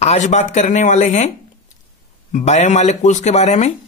आज बात करने वाले हैं बायोमॉलिक्यूल्स के बारे में।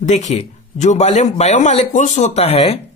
देखिए, जो बायोमॉलिक्यूल्स होता है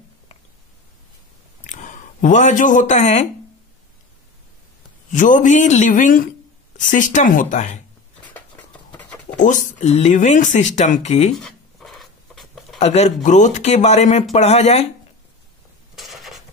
वह जो होता है, जो भी लिविंग सिस्टम होता है, उस लिविंग सिस्टम की अगर ग्रोथ के बारे में पढ़ा जाए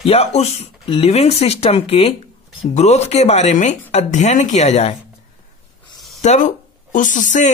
या उस लिविंग सिस्टम के ग्रोथ के बारे में अध्ययन किया जाए, तब उससे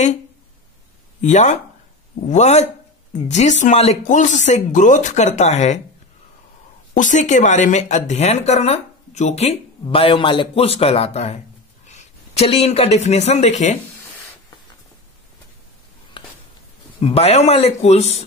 या वह जिस मॉलिक्यूल्स से ग्रोथ करता है उसी के बारे में अध्ययन करना, जो कि बायोमॉलिक्यूल्स कहलाता है। चलिए इनका डेफिनेशन देखें। बायोमॉलिक्यूल्स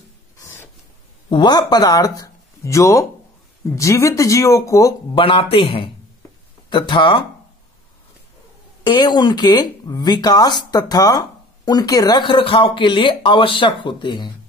वह पदार्थ जो जीवित जीवों को बनाते हैं तथा उनके विकास तथा उनके रख रखाव के लिए आवश्यक होते हैं,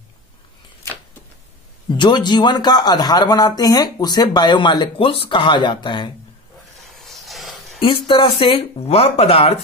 जो जीवन का आधार बनाते हैं, उसे बायोमॉलिक्यूल्स कहा जाता है। इस तरह से वह पदार्थ,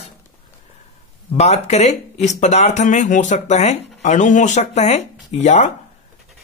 बात करें, इस पदार्थ में हो सकता है अणु हो सकता है या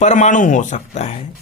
परमाणु हो सकता है,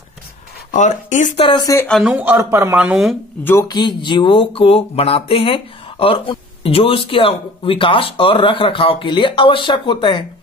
और इस तरह से अणु और परमाणु जो कि जीवों को बनाते हैं और जो इसके विकास और रख रखाव के लिए आवश्यक होता है,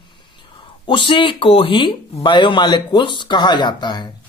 उसी को ही बायोमॉलिक्यूल्स कहा जाता है।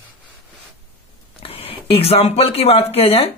एग्जाम्पल की बात किया जाए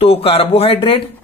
तो carbohydrate,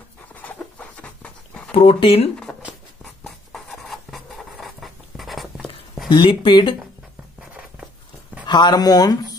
protein, lipid, hormones,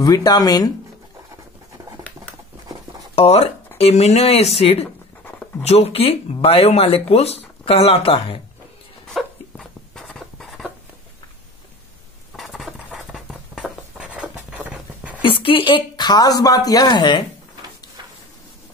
vitamin और एमिनो एसिड जो कि बायोमॉलिक्यूल्स कहलाता है। इसकी एक खास बात यह है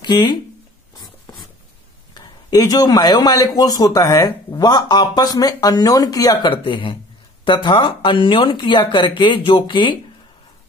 कि ये जो बायोमॉलिक्यूल्स होता है वह आपस में अन्योन क्रिया करते हैं तथा अन्योन क्रिया करके जो कि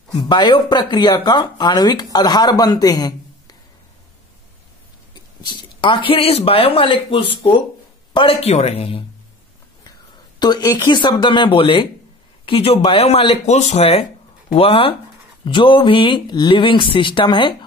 बायो प्रक्रिया का आणविक आधार बनते हैं। आखिर इस बायोमॉलिक्यूल्स को पढ़ क्यों रहे हैं? तो एक ही शब्द में बोले कि जो बायोमॉलिक्यूल्स है वह जो भी लिविंग सिस्टम है,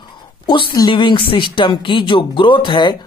उस लिविंग सिस्टम की जो ग्रोथ है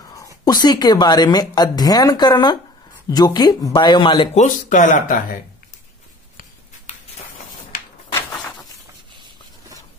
उसी के बारे में अध्ययन करना, जो कि बायोमॉलिक्यूल्स कहलाता है।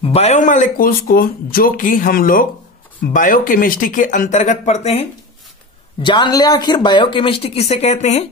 बायोमॉलिक्यूल्स को जो कि हम लोग बायोकेमिस्ट्री के अंतर्गत पढ़ते हैं, जान ले आखिर बायोकेमिस्ट्री किसे कहते हैं।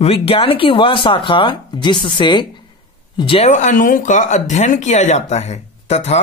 विज्ञान की वह शाखा जिससे जैव अणु का अध्ययन किया जाता है तथा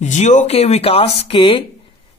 जीवों के विकास के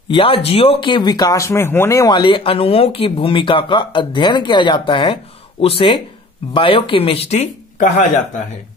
या जीवों के विकास में होने वाले अणुओं की भूमिका का अध्ययन किया जाता है, उसे बायोकेमिस्ट्री कहा जाता है।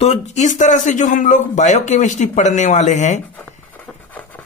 तो इस तरह से जो हम लोग बायोकेमिस्ट्री पढ़ने वाले हैं,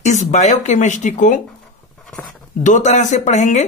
इस बायोकेमिस्ट्री को दो तरह से पढ़ेंगे।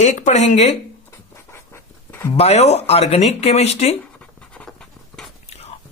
एक पढ़ेंगे बायो ऑर्गेनिक केमिस्ट्री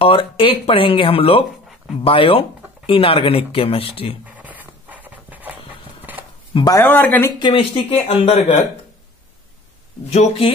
और एक पढ़ेंगे हम लोग bio inorganic chemistry. Bio organic chemistry के अंतर्गत जो कि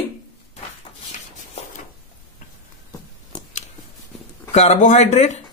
कार्बोहाइड्रेट,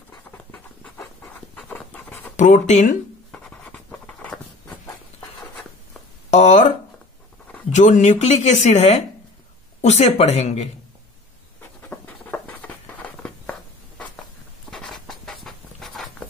प्रोटीन और जो न्यूक्लिक एसिड है उसे पढ़ेंगे।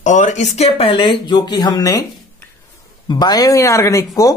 और इसके पहले जो कि हमने बायो इनऑर्गेनिक को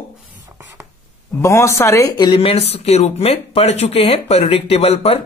बहुत सारे एलिमेंट्स के रूप में पढ़ चुके हैं पीरियोडिक टेबल पर,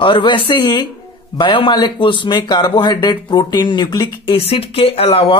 और वैसे ही बायोमॉलिक्यूल्स में कार्बोहाइड्रेट, प्रोटीन, न्यूक्लिक एसिड के अलावा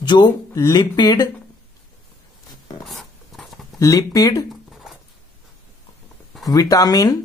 जो लिपिड, विटामिन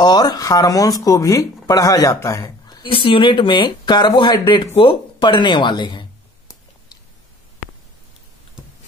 और हार्मोन्स को भी पढ़ा जाता है। इस यूनिट में कार्बोहाइड्रेट को पढ़ने वाले हैं।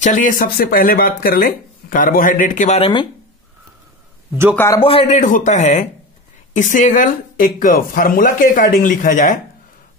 चलिए सबसे पहले बात कर ले कार्बोहाइड्रेट के बारे में। जो कार्बोहाइड्रेट होता है, इसे अगर एक फार्मूला के अकॉर्डिंग लिखा जाए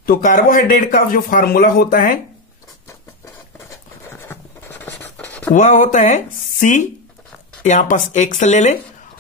तो कार्बोहाइड्रेट का जो फार्मूला होता है वह होता है C, यहां पास X ले ले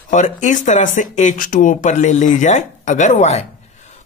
और इस तरह से H2O पर ले ली जाए अगर Y,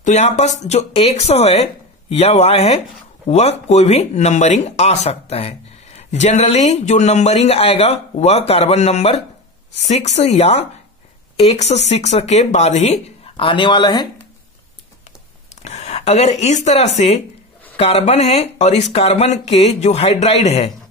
तो यहां पास जो X है या Y है वह कोई भी नंबरिंग आ सकता है। जनरली जो नंबरिंग आएगा वह कार्बन नंबर 6 या X6 के बाद ही आने वाला है। अगर इस तरह से कार्बन है और इस कार्बन के जो हाइड्राइड है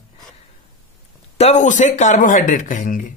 तब उसे कार्बोहाइड्रेट कहेंगे।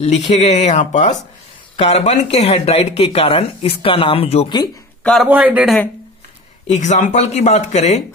लिखे गए हैं यहां पास कार्बन के हाइड्राइड के कारण इसका नाम जो कि कार्बोहाइड्रेट है। एग्जाम्पल की बात करें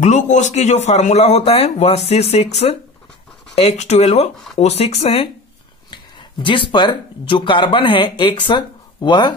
ग्लूकोज की जो फार्मूला होता है वह C6H12O6 है, जिस पर जो कार्बन है X वह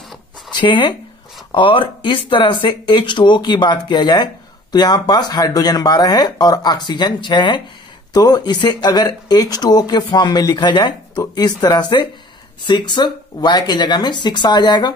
6 है और इस तरह से H2O की बात किया जाए तो यहां पास हाइड्रोजन 12 है और ऑक्सीजन 6 है, तो इसे अगर H2O के फॉर्म में लिखा जाए तो इस तरह से 6 Y के जगह में 6 आ जाएगा।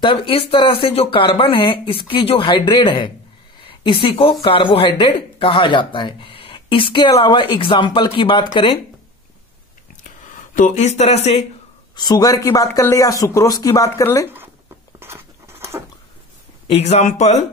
तब इस तरह से जो कार्बन है इसकी जो हाइड्रेट है इसी को कार्बोहाइड्रेट कहा जाता है। इसके अलावा एग्जाम्पल की बात करें तो इस तरह से शुगर की बात कर ले या सुक्रोज की बात कर ले। एग्जाम्पल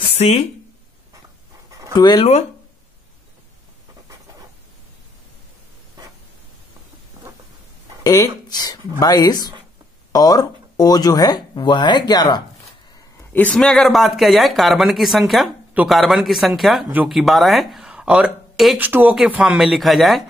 C12H22 और O जो है वह है 11। इसमें अगर बात किया जाए कार्बन की संख्या तो कार्बन की संख्या जो कि 12 है और H2O के फॉर्म में लिखा जाए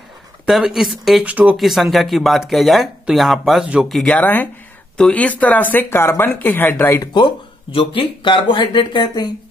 तब इस H2O की संख्या की बात किया जाए तो यहां पास जो कि 11 है। तो इस तरह से कार्बन के हाइड्राइड को जो कि कार्बोहाइड्रेट कहते हैं।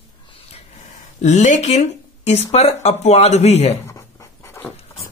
लेकिन इस पर अपवाद भी है।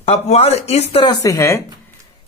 अपवाद इस तरह से है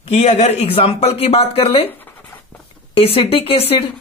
कि अगर एग्जाम्पल की बात कर ले एसिटिक एसिड,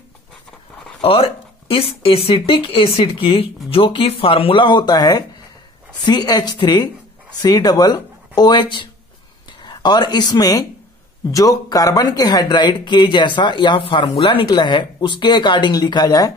और इस एसिटिक एसिड की जो कि फार्मूला होता है CH3COOH, और इसमें जो कार्बन के हाइड्राइड के जैसा यह फार्मूला निकला है उसके अकॉर्डिंग लिखा जाए,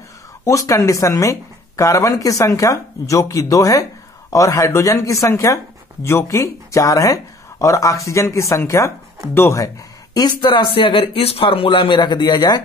उस कंडीशन में कार्बन की संख्या जो कि 2 है और हाइड्रोजन की संख्या जो कि 4 है और ऑक्सीजन की संख्या 2 है। इस तरह से अगर इस फार्मूला में रख दिया जाए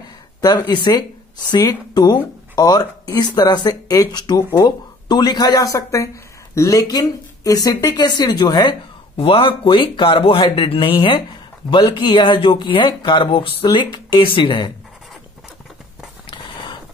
तब इसे C2 और इस तरह से H2O2 लिखा जा सकते हैं। लेकिन एसिटिक एसिड जो है वह कोई कार्बोहाइड्रेट नहीं है, बल्कि यह जो कि है कार्बोक्सिलिक एसिड है।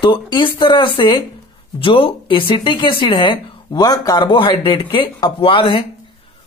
तो इस तरह से जो एसिटिक एसिड है वह कार्बोहाइड्रेट के अपवाद है।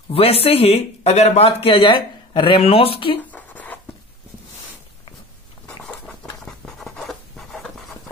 वैसे ही अगर बात किया जाए रेमनोस की,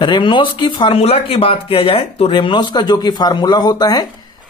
रेमनोस की फार्मूला की बात किया जाए तो रेमनोस का जो कि फार्मूला होता है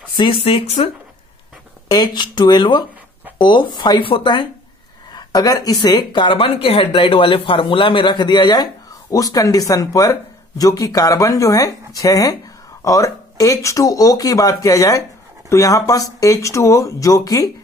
C6H12O5 होता है। अगर इसे कार्बन के हाइड्राइड वाले फार्मूला में रख दिया जाए उस कंडीशन पर जो कि कार्बन जो है 6 है और H2O की बात किया जाए तो यहां पास H2O जो कि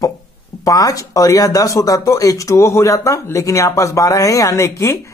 5 और यह 10 होता तो H2O हो जाता, लेकिन यहां पास 12 है यानी कि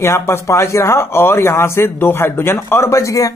यहां पास 5 रहा और यहां से 2 हाइड्रोजन और बच गया।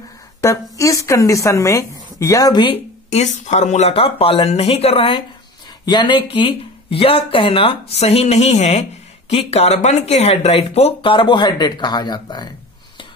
तब इस कंडीशन में यह भी इस फार्मूला का पालन नहीं कर रहा है, यानी कि यह कहना सही नहीं है कि कार्बन के हाइड्राइड को कार्बोहाइड्रेट कहा जाता है,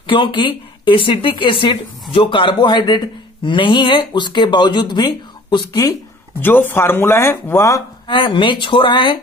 क्योंकि एसिटिक एसिड जो कार्बोहाइड्रेट नहीं है उसके बावजूद भी उसकी जो फार्मूला है वह मैच हो रहा है,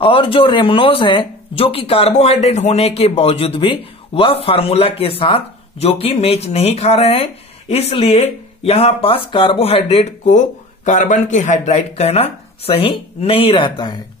और जो रेमनोज है जो कि कार्बोहाइड्रेट होने के बावजूद भी वह फार्मूला के साथ जो कि मैच नहीं खा रहे हैं। इसलिए यहां पास कार्बोहाइड्रेट को कार्बन के हाइड्राइड कहना सही नहीं रहता है।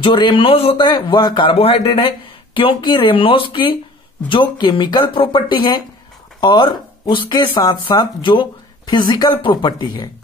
जो रेमनोज होता है वह कार्बोहाइड्रेट है, क्योंकि रेमनोज की जो केमिकल प्रॉपर्टी है और उसके साथ साथ जो फिजिकल प्रॉपर्टी है,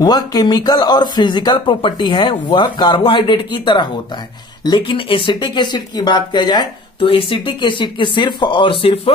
वह केमिकल और फिजिकल प्रॉपर्टी है वह कार्बोहाइड्रेट की तरह होता है। लेकिन एसिटिक एसिड की बात किया जाए तो एसिटिक एसिड के सिर्फ और सिर्फ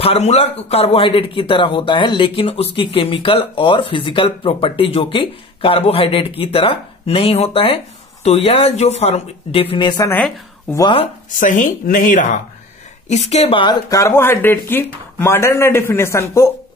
फार्मूला कार्बोहाइड्रेट की तरह होता है, लेकिन उसकी केमिकल और फिजिकल प्रॉपर्टी जो कि कार्बोहाइड्रेट की तरह नहीं होता है। तो यह जो डेफिनेशन है वह सही नहीं रहा। इसके बाद कार्बोहाइड्रेट की मॉडर्न डेफिनेशन को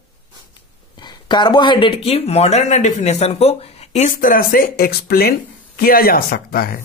कार्बोहाइड्रेट की मॉडर्न डेफिनेशन को इस तरह से एक्सप्लेन किया जा सकता है।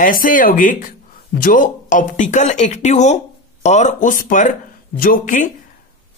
ऐसे यौगिक जो ऑप्टिकल एक्टिव हो और उस पर जो कि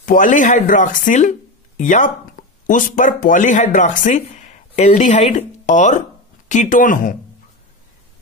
पॉलीहाइड्रोक्सिल या उस पर पॉलीहाइड्रोक्सी एल्डिहाइड और कीटोन हो,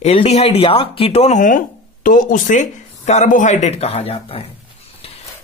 एल्डिहाइड या कीटोन हो तो उसे कार्बोहाइड्रेट कहा जाता है।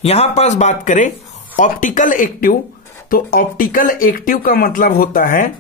यहां पास बात करें ऑप्टिकल एक्टिव, तो ऑप्टिकल एक्टिव का मतलब होता है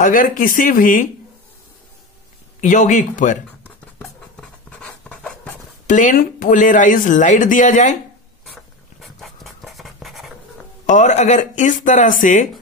अगर किसी भी यौगिक पर प्लेन पोलराइज लाइट दिया जाए और अगर इस तरह से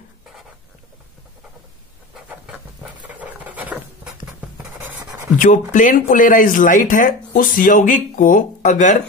जो प्लेन पोलराइज लाइट है उस यौगिक को अगर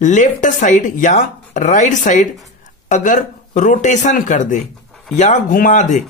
लेफ्ट साइड या राइट साइड अगर रोटेशन कर दे या घुमा दे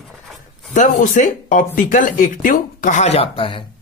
तब उसे ऑप्टिकल एक्टिव कहा जाता है।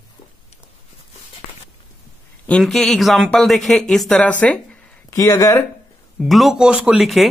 इनके एग्जाम्पल देखें इस तरह से कि अगर ग्लूकोज को लिखे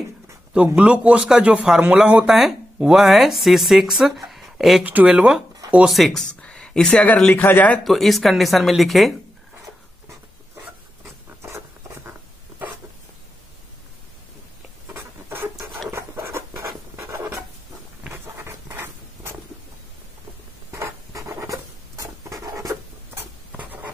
तो ग्लूकोज का जो फार्मूला होता है वह है C6H12O6। इसे अगर लिखा जाए तो इस कंडीशन में लिखे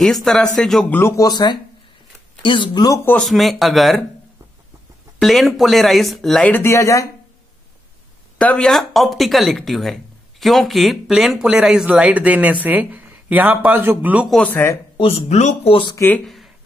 इस तरह से जो ग्लूकोज है, इस ग्लूकोज में अगर प्लेन पोलराइज लाइट दिया जाए तब यह ऑप्टिकल एक्टिव है, क्योंकि प्लेन पोलराइज लाइट देने से यहां पास जो ग्लूकोज है उस ग्लूकोज के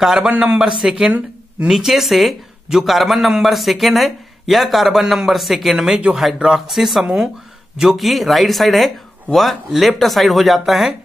कार्बन नंबर सेकेंड नीचे से जो कार्बन नंबर सेकेंड है या कार्बन नंबर सेकेंड में जो हाइड्रोक्सी समूह जो कि राइट साइड है वह लेफ्ट साइड हो जाता है।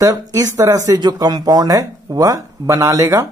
तब इस तरह से जो कंपाउंड है वह बना लेगा।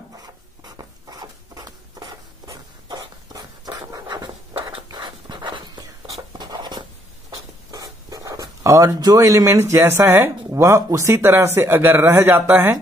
और जो एलिमेंट जैसा है वह उसी तरह से अगर रह जाता है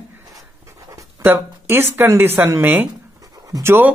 तब इस कंडीशन में जो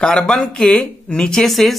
कार्बन के नीचे से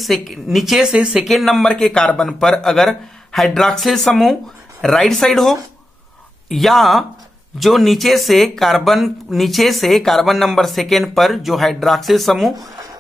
सेकेंड नंबर के कार्बन पर अगर हाइड्रोक्सिल समूह राइट साइड हो या जो नीचे से कार्बन नंबर सेकेंड पर जो हाइड्रोक्सिल समूह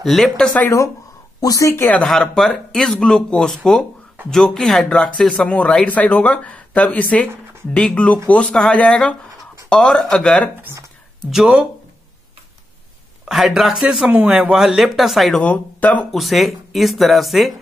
लेफ्ट साइड हो, उसी के आधार पर इस ग्लूकोज को जो कि हाइड्रोक्सिल समूह राइट साइड होगा तब इसे डी ग्लूकोज कहा जाएगा। और अगर जो हाइड्रोक्सिल समूह है वह लेफ्ट साइड हो तब उसे इस तरह से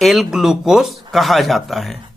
एल ग्लूकोज कहा जाता है।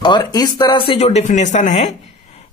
और इस तरह से जो डेफिनेशन है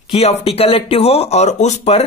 कि ऑप्टिकल एक्टिव हो और उस पर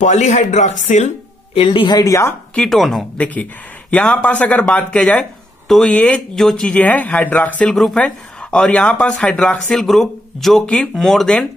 पॉलीहाइड्रोक्सिल एल्डिहाइड या कीटोन हो। देखिए यहां पास अगर बात किया जाए तो ये जो चीजें हैं हाइड्रोक्सिल ग्रुप है और यहां पास हाइड्रोक्सिल ग्रुप जो कि मोर देन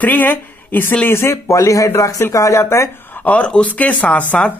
3 है, इसलिए इसे पॉलीहाइड्रोक्सिल कहा जाता है। और उसके साथ साथ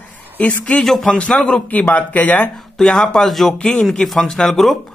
इसकी जो फंक्शनल ग्रुप की बात किया जाए तो यहां पास जो कि इनकी फंक्शनल ग्रुप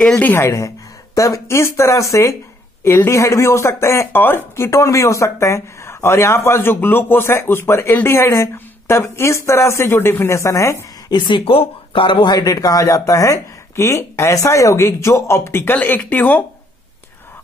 एल्डिहाइड है, तब इस तरह से एल्डिहाइड भी हो सकता है और कीटोन भी हो सकता है। और यहां पास जो ग्लूकोज है उस पर एल्डिहाइड है, तब इस तरह से जो डेफिनेशन है इसी को कार्बोहाइड्रेट कहा जाता है कि ऐसा यौगिक जो ऑप्टिकल एक्टिव हो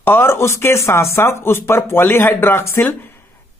और उसके साथ साथ उस पर पॉलीहाइड्रोक्सिल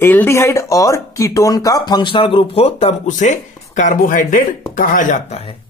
एल्डिहाइड और कीटोन का फंक्शनल ग्रुप हो तब उसे कार्बोहाइड्रेट कहा जाता है।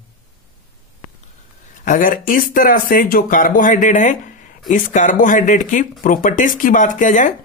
अगर इस तरह से जो कार्बोहाइड्रेट है, इस कार्बोहाइड्रेट की प्रॉपर्टीज की बात किया जाए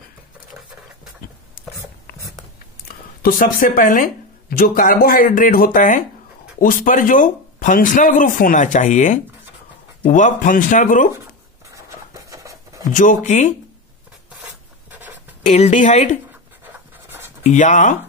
तो सबसे पहले जो कार्बोहाइड्रेट होता है उस पर जो फंक्शनल ग्रुप होना चाहिए वह फंक्शनल ग्रुप जो कि एल्डिहाइड या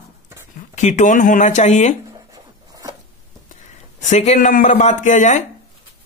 कीटोन होना चाहिए। सेकेंड नंबर बात किया जाए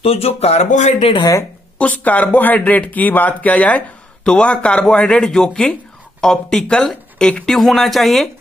तो जो कार्बोहाइड्रेट है उस कार्बोहाइड्रेट की बात किया जाए तो वह कार्बोहाइड्रेट जो कि ऑप्टिकल एक्टिव होना चाहिए,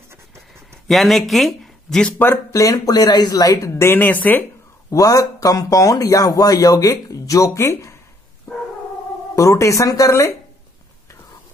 यानी कि जिस पर प्लेन पोलराइज लाइट देने से वह कंपाउंड या वह यौगिक जो कि रोटेशन कर ले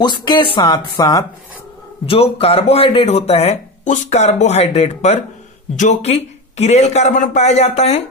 उसके साथ साथ जो कार्बोहाइड्रेट होता है उस कार्बोहाइड्रेट पर जो कि किरेल कार्बन पाया जाता है,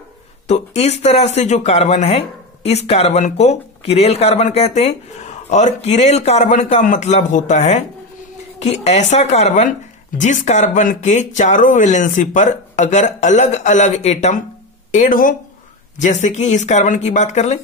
तो इस तरह से जो कार्बन है इस कार्बन को किरेल कार्बन कहते हैं। और किरेल कार्बन का मतलब होता है कि ऐसा कार्बन जिस कार्बन के चारों वैलेंसी पर अगर अलग अलग एटम ऐड हो, जैसे कि इस कार्बन की बात कर ले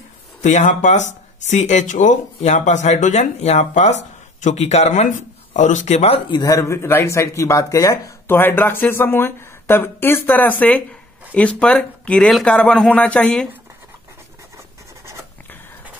तो यहां पास CHO, यहां पास हाइड्रोजन, यहां पास जो कि कार्बन, और उसके बाद इधर राइट साइड की बात की जाए तो हाइड्रॉक्सिल समूह है, तब इस तरह से इस पर किरेल कार्बन होना चाहिए।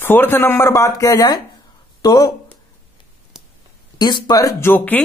फोर्थ नंबर बात किया जाए तो इस पर जो कि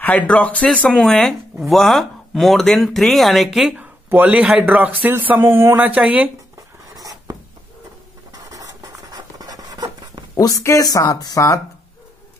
हाइड्रॉक्सिल समूह है वह मोर देन 3 यानी कि पॉलीहाइड्रॉक्सिल समूह होना चाहिए। उसके साथ साथ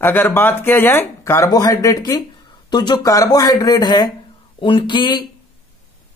अगर बात किया जाए कार्बोहाइड्रेट की, तो जो कार्बोहाइड्रेट है उनकी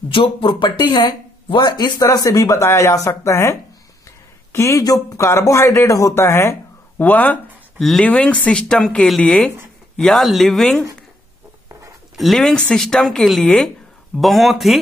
जो प्रॉपर्टी है वह इस तरह से भी बताया जा सकता है कि जो कार्बोहाइड्रेट होता है वह लिविंग सिस्टम के लिए या लिविंग सिस्टम के लिए बहुत ही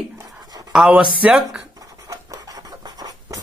आवश्यक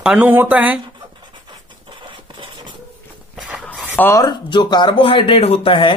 अणु होता है। और जो कार्बोहाइड्रेट होता है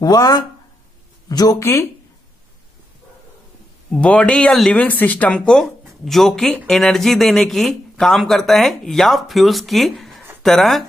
वह जो कि बॉडी या लिविंग सिस्टम को जो कि एनर्जी देने की काम करता है या फ्यूल्स की तरह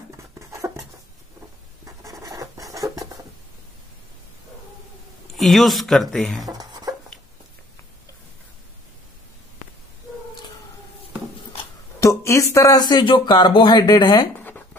यूज करते हैं। तो इस तरह से जो कार्बोहाइड्रेट है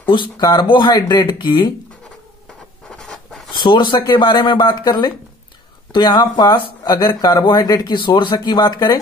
उस कार्बोहाइड्रेट की सोर्स के बारे में बात कर ले तो यहां पास अगर कार्बोहाइड्रेट की सोर्स की बात करें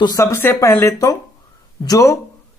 तो सबसे पहले तो जो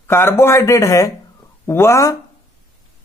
कार्बोहाइड्रेट है वह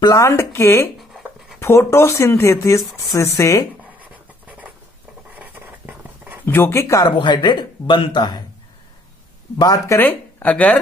प्लांट के फोटोसिंथेसिस से जो कि कार्बोहाइड्रेट बनता है। बात करें अगर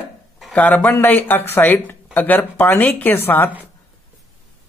कार्बन डाइऑक्साइड अगर पानी के साथ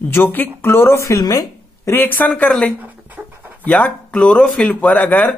जो कि क्लोरोफिल में रिएक्शन कर ले या क्लोरोफिल पर अगर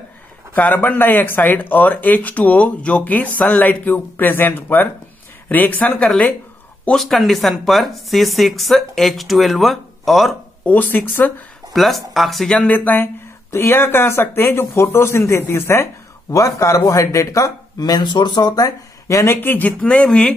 कार्बन डाइऑक्साइड और H2O जो कि सनलाइट के प्रेजेंट पर रिएक्शन कर ले, उस कंडीशन पर C6H12 और O6 प्लस ऑक्सीजन देता है। तो यह कह सकते हैं जो फोटोसिंथेसिस है वह कार्बोहाइड्रेट का मेन सोर्स होता है, यानी कि जितने भी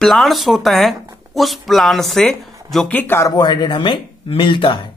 प्लांट्स होता है उस प्लांट से जो कि कार्बोहाइड्रेट हमें मिलता है।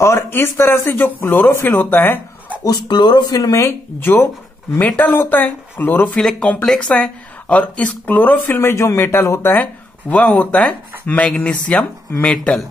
और इस तरह से जो क्लोरोफिल होता है उस क्लोरोफिल में जो मेटल होता है, क्लोरोफिल एक कॉम्प्लेक्स है और इस क्लोरोफिल में जो मेटल होता है वह होता है मैग्नीशियम मेटल।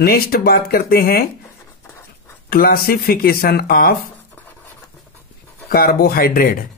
नेक्स्ट बात करते हैं क्लासिफिकेशन ऑफ कार्बोहाइड्रेट।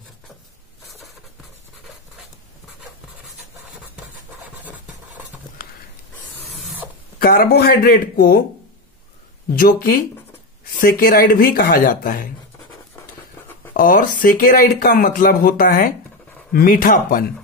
कार्बोहाइड्रेट को जो कि सेकेराइड भी कहा जाता है और सेकेराइड का मतलब होता है मीठापन।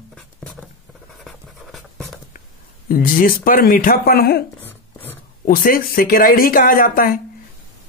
जिस पर मीठापन हो उसे सेकेराइड ही कहा जाता है।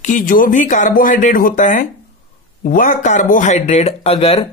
कि जो भी कार्बोहाइड्रेट होता है वह कार्बोहाइड्रेट अगर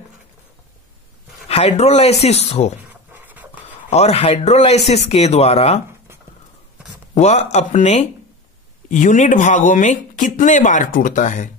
हाइड्रोलाइसिस हो और हाइड्रोलाइसिस के द्वारा वह अपने यूनिट भागों में कितने बार टूटता है,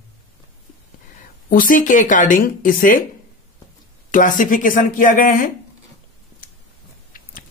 उसी के अकॉर्डिंग इसे क्लासिफिकेशन किया गया है।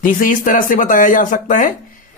इसे इस तरह से बताया जा सकता है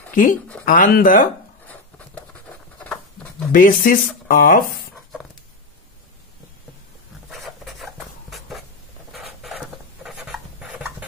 कि on the basis of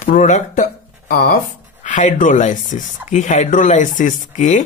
product of hydrolysis, कि हाइड्रोलाइसिस के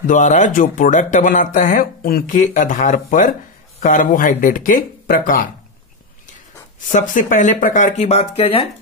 द्वारा जो प्रोडक्ट बनाता है उनके आधार पर कार्बोहाइड्रेट के प्रकार। सबसे पहले प्रकार की बात किया जाए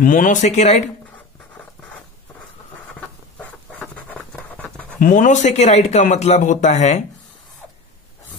मोनोसेकेराइड। मोनोसेकेराइड का मतलब होता है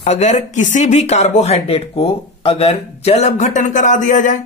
अगर किसी भी कार्बोहाइड्रेट को अगर जल अपघटन करा दिया जाए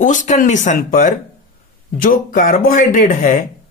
उस कंडीशन पर जो कार्बोहाइड्रेट है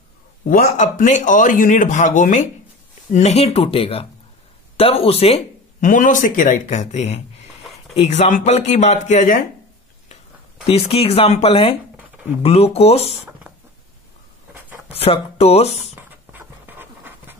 वह अपने और यूनिट भागों में नहीं टूटेगा, तब उसे मोनोसेकेराइड कहते हैं। एग्जाम्पल की बात किया जाए तो इसकी एग्जाम्पल है ग्लूकोस, फ्रक्टोस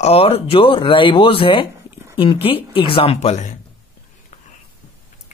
और जो राइबोज है इनकी एग्जाम्पल है।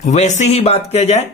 वैसे ही बात किया जाए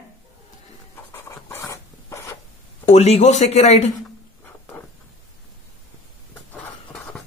ओलिगोसेकेराइड,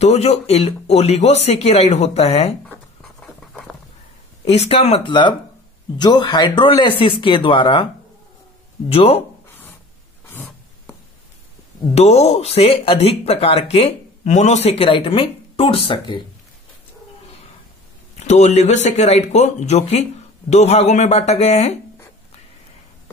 तो जो ओलिगोसेकेराइड होता है इसका मतलब जो हाइड्रोलाइसिस के द्वारा जो 2 से अधिक प्रकार के मोनोसेकेराइड में टूट सके। तो ओलिगोसेकेराइड को जो कि 2 भागों में बांटा गया है,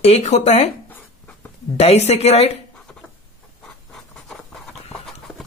एक होता है डाइसेकेराइड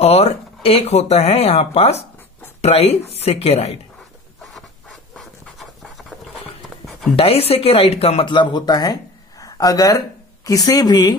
और एक होता है यहां पास ट्राइसेकेराइड। डाइसेकेराइड का मतलब होता है अगर किसी भी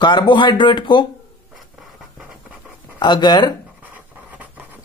कार्बोहाइड्रेट को अगर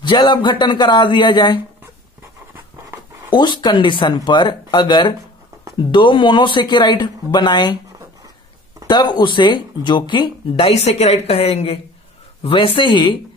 जल अपघटन करा दिया जाए, उस कंडीशन पर अगर 2 मोनोसेकेराइड बनाए तब उसे जो कि डाइसेकेराइड कहेंगे। वैसे ही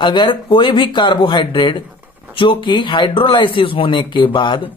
अगर कोई भी कार्बोहाइड्रेट जो कि हाइड्रोलाइसिस होने के बाद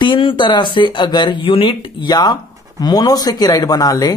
3 तरह से अगर यूनिट या मोनोसेकेराइड बना ले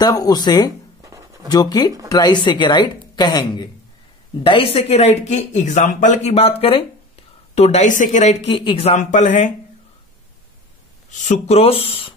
तब उसे जो कि ट्राइसेकेराइड कहेंगे। डाइसेकेराइड की एग्जाम्पल की बात करें तो डाइसेकेराइड की एग्जाम्पल है सुक्रोस।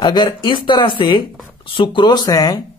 अगर इस तरह से सुक्रोस है,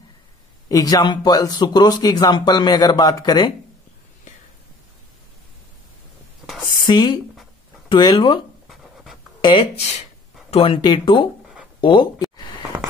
एग्जाम्पल सुक्रोस की एग्जाम्पल में अगर बात करें C12H22O,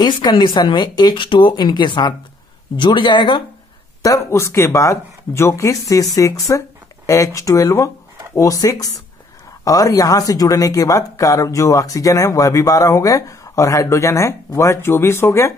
इस कंडीशन में H2O इनके साथ जुड़ जाएगा, तब उसके बाद जो कि C6H12O6 और यहां से जुड़ने के बाद जो ऑक्सीजन है वह भी 12 हो गया और हाइड्रोजन है वह 24 हो गया।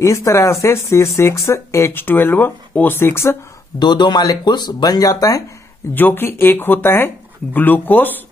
इस तरह से C6H12O6 2 मॉलिक्यूल्स बन जाता है, जो कि एक होता है ग्लूकोस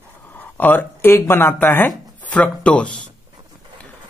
और एक बनाता है फ्रक्टोस।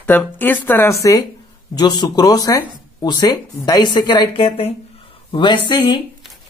तब इस तरह से जो सुक्रोस है उसे डाइसेकेराइड कहते हैं। वैसे ही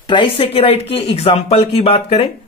ट्राइसेकेराइड की एग्जाम्पल की बात करें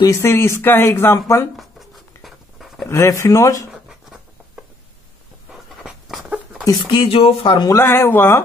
तो इसका है एग्जाम्पल रेफिनोज। इसकी जो फार्मूला है वह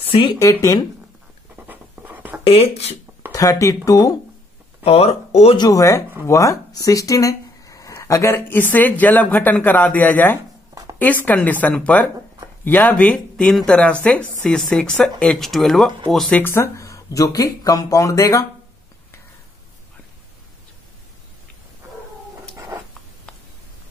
C18H32 और O जो है वह 16 है। अगर इसे जल अपघटन करा दिया जाए इस कंडीशन पर यह भी 3 तरह से C6H12O6 जो कि कंपाउंड देगा।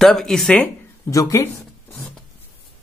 तब इसे जो कि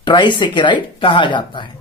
ट्राइसेकेराइड कहा जाता है।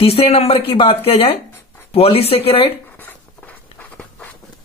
तीसरे नंबर की बात किया जाए पॉलीसेकेराइड।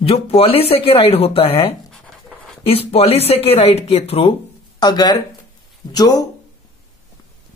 जो पॉलीसेकेराइड होता है, इस पॉलीसेकेराइड के थ्रू अगर जो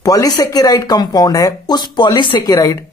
पॉलीसेकेराइड कंपाउंड है उस पॉलीसेकेराइड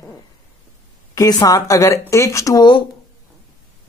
के साथ अगर H2O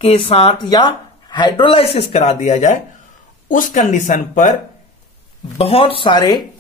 के साथ या हाइड्रोलाइसिस करा दिया जाए, उस कंडीशन पर बहुत सारे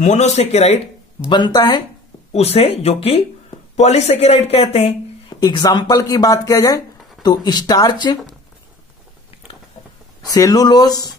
मोनोसेकेराइड बनता है, उसे जो कि पॉलीसेकेराइड कहते हैं। एग्जाम्पल की बात किया जाए तो स्टार्च, सेलुलोज,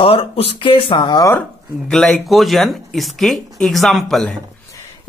और उसके साथ और ग्लाइकोजन इसकी एग्जाम्पल है।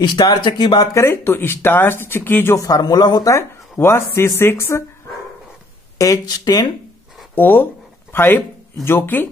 स्टार्च की बात करें तो स्टार्च की जो फार्मूला होता है वह C6H10O5 जो कि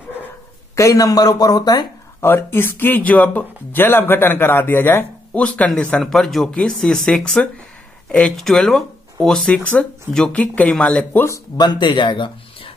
कई नंबरों पर होता है, और इसकी जब जल अपघटन करा दिया जाए उस कंडीशन पर जो कि C6H12O6 जो कि कई मॉलिक्यूल्स बनते जाएगा।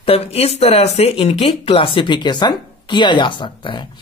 तब इस तरह से इनकी क्लासिफिकेशन किया जा सकता है।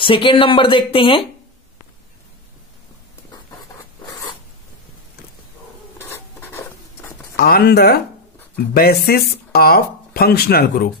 सेकेंड नंबर देखते हैं on the basis of functional group.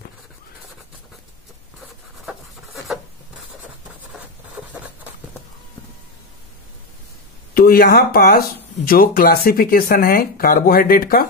तो यहां पास जो क्लासिफिकेशन है कार्बोहाइड्रेट का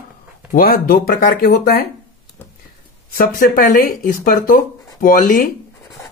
वह दो प्रकार के होता है। सबसे पहले इस पर तो पॉली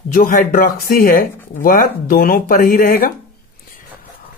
जो हाइड्रोक्सी है वह दोनों पर ही रहेगा,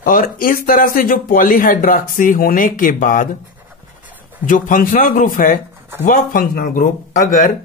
और इस तरह से जो पॉलीहाइड्रोक्सी होने के बाद जो फंक्शनल ग्रुप है वह फंक्शनल ग्रुप अगर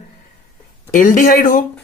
एल्डिहाइड हो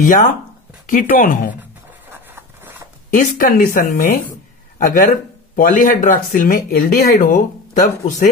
या कीटोन हो, इस कंडीशन में अगर पॉलीहाइड्रोक्सिल में एल्डिहाइड हो तब उसे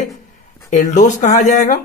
एल्डोस कहा जाएगा,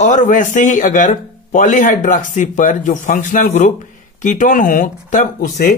और वैसे ही अगर पॉलीहाइड्रोक्सी पर जो फंक्शनल ग्रुप कीटोन हो तब उसे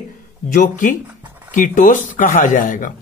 जो कि कीटोस कहा जाएगा।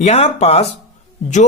यहां पास जो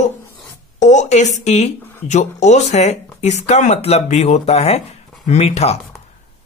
OSE जो ओस है इसका मतलब भी होता है मीठा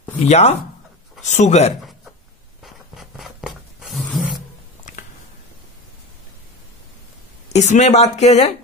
या सुगर। इसमें बात किया जाए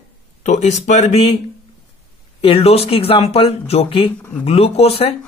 तो इस पर भी एल्डोस की एग्जाम्पल जो कि ग्लूकोस है,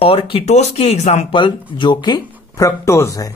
और कीटोस की एग्जाम्पल जो कि फ्रक्टोज है,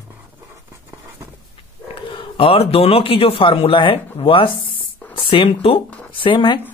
और दोनों की जो फार्मूला है वह सेम टू सेम है,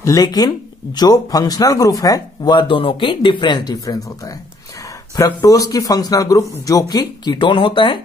लेकिन जो फंक्शनल ग्रुप है वह दोनों की डिफरेंस होता है। फ्रक्टोज की फंक्शनल ग्रुप जो कि कीटोन होता है,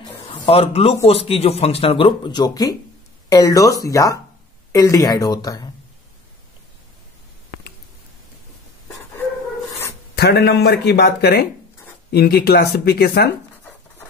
और ग्लूकोज की जो फंक्शनल ग्रुप जो कि एल्डोस या एल्डिहाइड होता है। थर्ड नंबर की बात करें, इनकी classification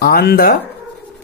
on the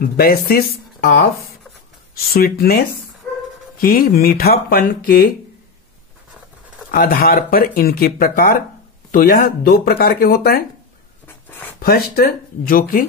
basis of sweetness की मीठापन के आधार पर इनके प्रकार। तो यह दो प्रकार के होता है। फर्स्ट जो कि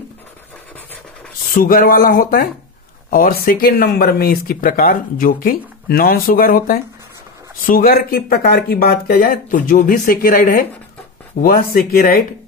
शुगर वाला होता है, और सेकेंड नंबर में इसकी प्रकार जो कि नॉन शुगर होता है। शुगर की प्रकार की बात किया जाए तो जो भी सेकेराइड है वह सेकेराइड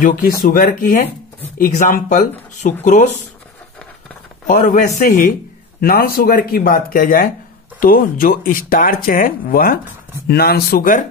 जो कि शुगर की है, एग्जाम्पल सुक्रोस। और वैसे ही नॉन शुगर की बात किया जाए तो जो स्टार्च है वह नॉन शुगर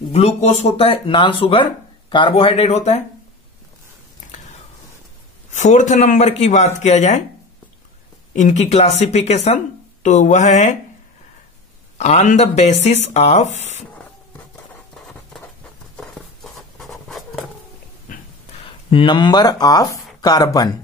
ग्लूकोस होता है, नॉन शुगर कार्बोहाइड्रेट होता है। फोर्थ नंबर की बात किया जाए इनकी क्लासिफिकेशन तो वह है on the basis of number of carbon.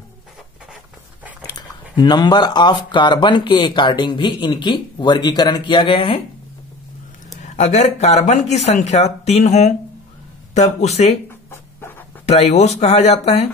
Number of carbon के अकॉर्डिंग भी इनकी वर्गीकरण किया गया है। अगर कार्बन की संख्या 3 हो तब उसे ट्राइओस कहा जाता है।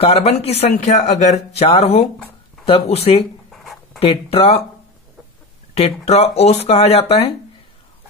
कार्बन की संख्या अगर 4 हो तब उसे टेट्राओस कहा जाता है,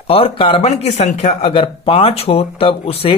और कार्बन की संख्या अगर 5 हो तब उसे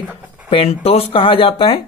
पेंटोस कहा जाता है।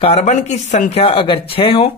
कार्बन की संख्या अगर 6 हो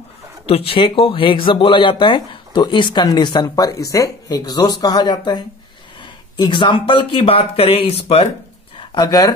तो 6 को हेक्स बोला जाता है, तो इस कंडीशन पर इसे हेक्सोस कहा जाता है। एग्जाम्पल की बात करें इस पर, अगर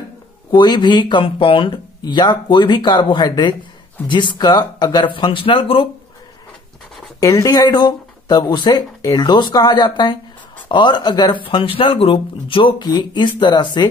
कोई भी कंपाउंड या कोई भी कार्बोहाइड्रेट जिसका अगर फंक्शनल ग्रुप एल्डिहाइड हो तब उसे एल्डोस कहा जाता है, और अगर फंक्शनल ग्रुप जो कि इस तरह से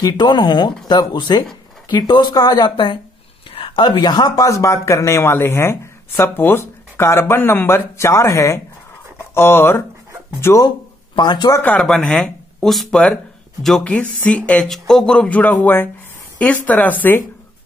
कीटोन हो तब उसे कीटोस कहा जाता है। अब यहां पास बात करने वाले हैं, सपोज कार्बन नंबर 4 है और जो 5वां कार्बन है उस पर जो कि CHO ग्रुप जुड़ा हुआ है। इस तरह से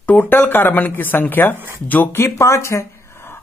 टोटल कार्बन की संख्या जो कि 5 है,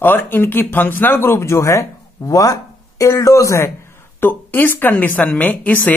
और इनकी फंक्शनल ग्रुप जो है वह एल्डोज है। तो इस कंडीशन में इसे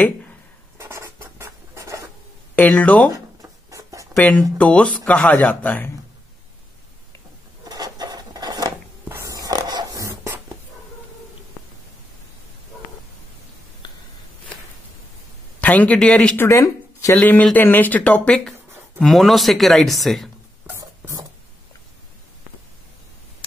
एल्डो पेंटोस कहा जाता है। Thank you dear student. चलिए मिलते हैं नेक्स्ट टॉपिक मोनोसेकेराइड से।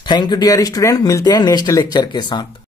थैंक यू डियर स्टूडेंट, मिलते हैं नेक्स्ट लेक्चर के साथ।